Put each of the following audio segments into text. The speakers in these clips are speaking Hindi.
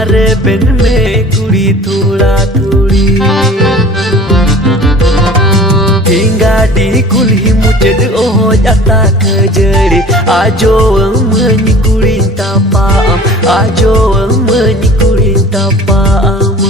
मारे बिन में कुड़ी थोड़ा थोड़ी hingga di kulhi muced oh jata kejeri ajo menyikulin tapaam ajo menyikulin tapaam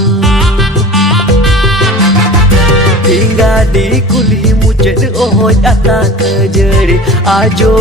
hingga di kulhi muced oh jata kejeri ajo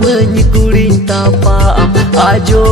menyikulin tapaam ajo